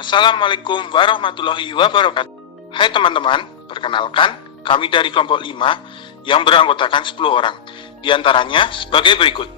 Assalamualaikum warahmatullahi wabarakatuh. Hai teman-teman, perkenalkan kami dari kelompok 5 yang beranggotakan 10 orang. Di antaranya sebagai berikut.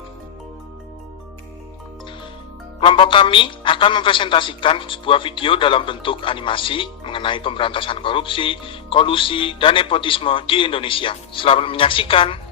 Kelompok kami akan mempresentasikan sebuah video dalam bentuk animasi mengenai pemberantasan korupsi, kolusi, dan nepotisme di Indonesia. Selamat menyaksikan.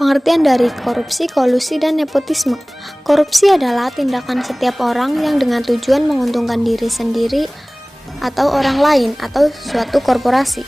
Pengertian dari korupsi, kolusi, dan nepotisme. Korupsi adalah tindakan setiap orang yang dengan tujuan menguntungkan diri sendiri atau orang lain atau suatu korporasi.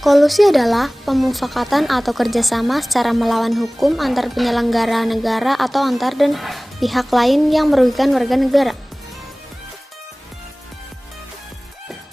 Kolusi adalah pemufakatan atau kerjasama secara melawan hukum antar penyelenggara negara atau antar dan pihak lain yang merugikan warga negara.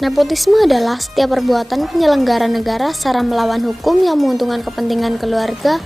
Nepotisme adalah setiap perbuatan penyelenggara negara secara melawan hukum yang menguntungkan kepentingan keluarga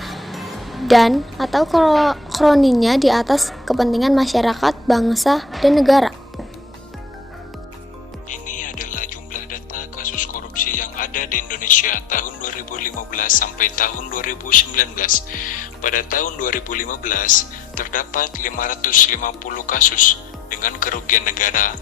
dan atau kroninya di atas kepentingan masyarakat, bangsa, dan negara. Ini adalah jumlah data kasus korupsi yang ada di Indonesia tahun 2015 sampai tahun 2019. Pada tahun 2015 terdapat 550 kasus dengan kerugian negara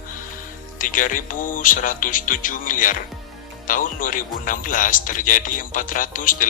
3.107 miliar. Tahun 2016 terjadi 482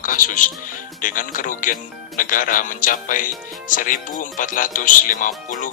kasus dengan kerugian negara mencapai 1.450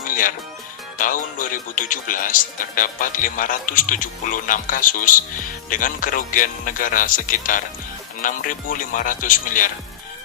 miliar. Tahun 2017 terdapat 576 kasus dengan kerugian negara sekitar 6.500 miliar.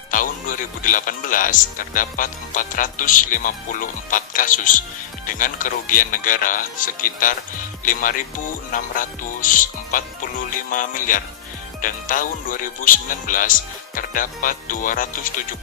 Tahun 2018 terdapat 454 kasus dengan kerugian negara sekitar 5.645 miliar, dan tahun 2019 terdapat 271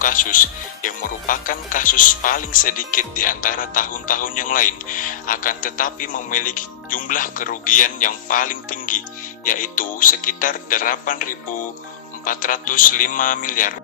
kasus yang merupakan kasus paling sedikit di antara tahun-tahun yang lain, akan tetapi memiliki jumlah kerugian yang paling tinggi, yaitu sekitar 8.405 miliar.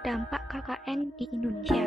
Dampak KKN di Indonesia.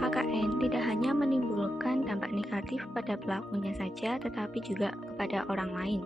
KKN tidak hanya menimbulkan dampak negatif pada pelakunya saja, tetapi juga kepada orang lain.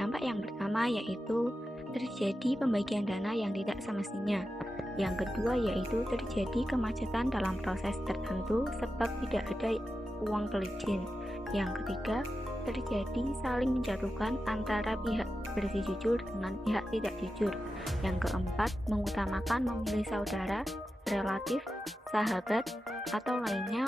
Dampak yang pertama yaitu terjadi pembagian dana yang tidak semestinya. Yang kedua yaitu terjadi kemacetan dalam proses tertentu sebab tidak ada uang pelicin. Yang ketiga, terjadi saling menjatuhkan antara pihak bersih jujur dengan pihak tidak jujur. Yang keempat, mengutamakan memilih saudara, relatif, sahabat, atau lainnya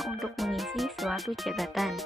untuk mengisi suatu jabatan.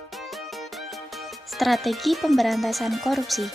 Strategi pemberantasan korupsi.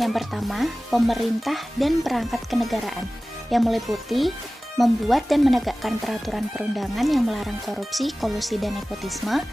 Yang pertama, pemerintah dan perangkat kenegaraan yang meliputi membuat dan menegakkan peraturan perundangan yang melarang korupsi, kolusi, dan nepotisme,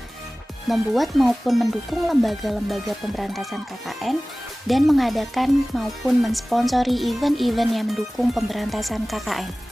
membuat maupun mendukung lembaga-lembaga pemberantasan KKN, dan mengadakan maupun mensponsori event-event yang mendukung pemberantasan KKN.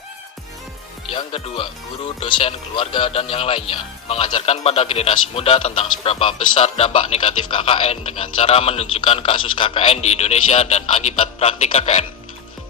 Yang kedua, guru, dosen, keluarga, dan yang lainnya mengajarkan pada generasi muda tentang seberapa besar dampak negatif KKN dengan cara menunjukkan kasus KKN di Indonesia dan akibat praktik KKN.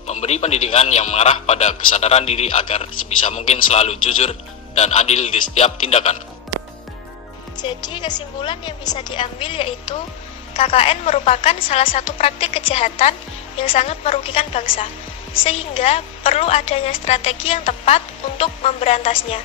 Memberi pendidikan yang mengarah pada kesadaran diri agar sebisa mungkin selalu jujur dan adil di setiap tindakan. Jadi kesimpulan yang bisa diambil yaitu KKN merupakan salah satu praktik kejahatan yang sangat merugikan bangsa, sehingga perlu adanya strategi yang tepat untuk memberantasnya,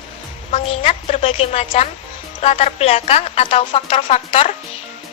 mengingat berbagai macam latar belakang atau faktor-faktor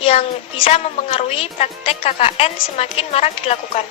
yang bisa mempengaruhi praktik KKN semakin marak dilakukan.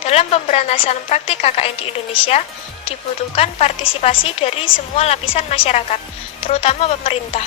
Dalam pemberantasan praktik KKN di Indonesia, dibutuhkan partisipasi dari semua lapisan masyarakat, terutama pemerintah,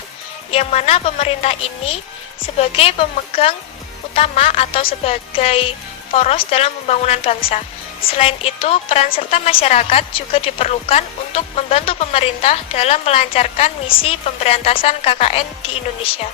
yang mana pemerintah ini sebagai pemegang utama atau sebagai poros dalam pembangunan bangsa. Selain itu, peran serta masyarakat juga diperlukan untuk membantu pemerintah dalam melancarkan misi pemberantasan KKN di Indonesia.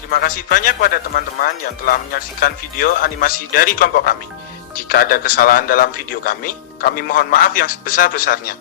Terima kasih banyak pada teman-teman yang telah menyaksikan video animasi dari kelompok kami. Jika ada kesalahan dalam video kami mohon maaf yang sebesar-besarnya.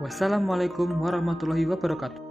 Wassalamualaikum warahmatullahi wabarakatuh.